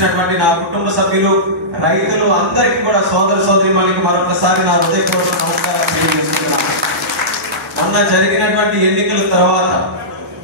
నా కుటుంబ సభ్యులు రైతులు అందరికీ కూడా సోదర సోదరీమణులకు మరొకసారి నా హృదయపూర్వక నమస్కారాలు తెలియజేస్తున్నాను. మొన్న జరిగినటువంటి ఎన్నికల తర్వాత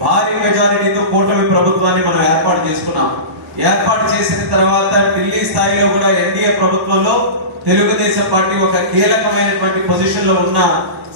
భారీ మెజారిటీతో కూటమి ప్రభుత్వాన్ని మనం ఏర్పాటు చేసుకున్నాం. ఏర్పాటు చేసిన తర్వాత ఢిల్లీ స్థాయిలో కూడా ఎన్డీఏ ప్రభుత్వంలో తెలుగుదేశం పార్టీ ఒక కీలకమైనటువంటి పొజిషన్ లో ఉన్న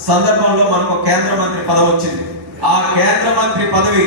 సందర్భంలో మనకు కేంద్ర మంత్రి పదవి వచ్చింది. ఆ కేంద్ర మంత్రి పదవి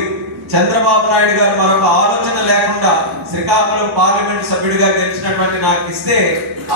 చంద్రబాబు నాయుడు గారు మరొక ఆలోచన లేకుండా శ్రీకాకుళం పార్లమెంట్ సభ్యుడిగా గెలిచినటువంటి నాకు ఇస్తే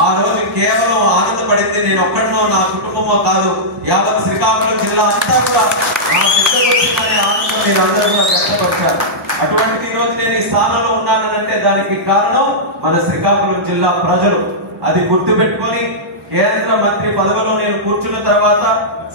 ఆ రోజు కేవలం ఆనందపడింది నేను ఒక్కడినో, నా కుటుంబమో కాదు, యావత్ శ్రీకాకుళం జిల్లా అంతా కూడా నా బిడ్డకొచ్చిందనే ఆనందం మీరు అందరూ కూడా వ్యక్తపరిచారు. అటువంటి ఈ రోజు నేను ఈ స్థానంలో ఉన్నానంటే దానికి కారణం మన శ్రీకాకుళం జిల్లా ప్రజలు. అది గుర్తుపెట్టుకొని కేంద్ర మంత్రి పదవిలో నేను కూర్చున్న తర్వాత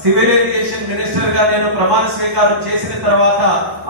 సివిల్ ఏవియేషన్ మినిస్టర్ గా నేను ప్రమాణ స్వీకారం చేసిన తర్వాత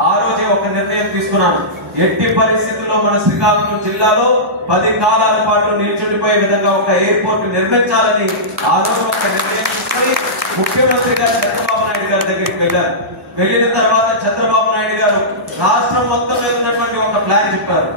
ఆ రోజే ఒక నిర్ణయం తీసుకున్నాను. ఎట్టి పరిస్థితుల్లో మన శ్రీకాకుళం జిల్లాలో 10 కాలాల పాటు నిల్చుండిపోయే విధంగా ఒక ఎయిర్పోర్ట్ నిర్మించాలని ఆ రోజు ఒక నిర్ణయం తీసుకుని ముఖ్యమంత్రి గారు చంద్రబాబు నాయుడు గారి దగ్గరికి వెళ్ళారు. వెళ్ళిన తర్వాత చంద్రబాబు నాయుడు గారు రాష్ట్రం మొత్తం మీద ఉన్నటువంటి ఒక ప్లాన్ చెప్పారు.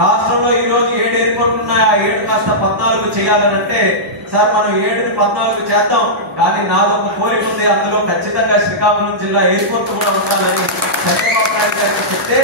రాష్ట్రంలో ఈ రోజు 7 ఎయిర్పోర్ట్లు ఉన్నాయి, ఆ 7 కాస్త 14 చేయాలనంటే సార్ మనం 7ని 14 చేద్దాం, కానీ నాది ఒక కోరిక ఉంది, అందులో ఖచ్చితంగా శ్రీకాకుళం జిల్లా ఎయిర్పోర్ట్ కూడా ఉండాలని చంద్రబాబు నాయుడు గారికి చెప్తే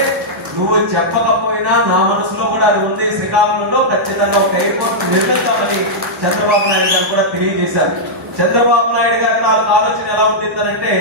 నువ్వు చెప్పకపోయినా నా మనసులో కూడా అది ఉంది, శ్రీకాకుళంలో ఖచ్చితంగా ఒక ఎయిర్పోర్ట్ నిర్మిద్దామని చంద్రబాబు నాయుడు గారు కూడా తెలియజేశారు. చంద్రబాబు నాయుడు గారి ఆలోచన ఎలా ఉంటుందనంటే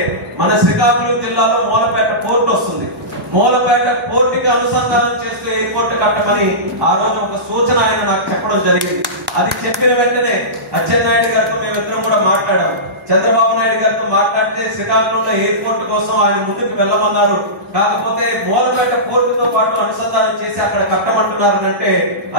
మన శ్రీకాకుళం జిల్లాలో మూలపేట పోర్టు వస్తుంది, మూలపేట పోర్టుకి అనుసంధానం చేస్తూ ఎయిర్పోర్ట్ కట్టమని ఆ రోజు ఒక సూచన ఆయన నాకు చెప్పడం జరిగింది. అది చెప్పిన వెంటనే అచ్చెన్నాయుడు గారితో మేమిద్దరం కూడా మాట్లాడాం. చంద్రబాబు నాయుడు గారితో మాట్లాడితే శ్రీకాకుళంలో ఎయిర్పోర్ట్ కోసం ఆయన ముందుకు వెళ్ళమన్నారు, కాకపోతే మూలపేట పోర్టుతో పాటు అనుసంధానం చేసి అక్కడ కట్టమంటున్నారనంటే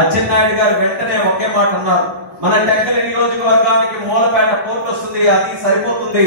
అచ్చెన్నాయుడు గారు వెంటనే ఒకే మాట అన్నారు, మన టెక్కలి నియోజకవర్గానికి మూలపేట పోర్టు వస్తుంది, అది సరిపోతుంది,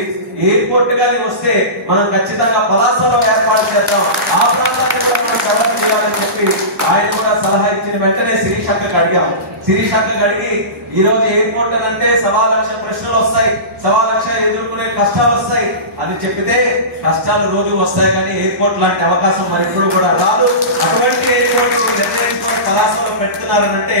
ఎయిర్పోర్ట్ గాని వస్తే మనం ఖచ్చితంగా పలాసలో ఏర్పాటు చేద్దాం, ఆ ప్రాంతాన్ని కూడా మనం డెవలప్ చేయాలని చెప్పి ఆయన కూడా సలహా ఇచ్చిన వెంటనే శిరీషక్కకి అడిగాం. శిరీషక్కకి అడిగి ఈ రోజు ఎయిర్పోర్ట్ అంటే 1,00,000 ప్రశ్నలు వస్తాయి, 1,00,000 ఎదుర్కొనే కష్టాలు వస్తాయి అని చెప్పితే కష్టాలు రోజు వస్తాయి కానీ ఎయిర్పోర్ట్ లాంటి అవకాశం మరి ఇప్పుడు కూడా రాదు. అటువంటి ఎయిర్పోర్ట్ నిర్ణయించుకొని పలాసలో పెడుతున్నారనంటే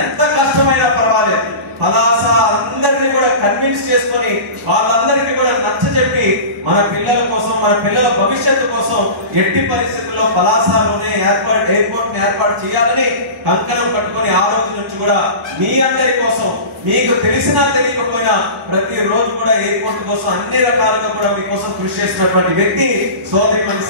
ఎంత కష్టమైనా పర్వాలేదు, పలాస అందరినీ కూడా కన్విన్స్ చేసుకొని వాళ్ళందరికీ కూడా నచ్చ చెప్పి మన పిల్లల కోసం, మన పిల్లల భవిష్యత్తు కోసం ఎట్టి పరిస్థితుల్లో పలాసలోనే ఎయిర్పోర్ట్ ని ఏర్పాటు చేయాలని కంకణం కట్టుకొని ఆ రోజు నుంచి కూడా మీ అందరి కోసం, మీకు తెలిసినా తెలియకపోయినా ప్రతి రోజు కూడా ఎయిర్పోర్ట్ కోసం అన్ని రకాలుగా కూడా మీకోసం కృషి చేసినటువంటి వ్యక్తి సోదరి మన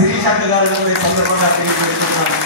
శిరీషక్క గారు సందర్భంగా తెలియజేస్తున్నాను.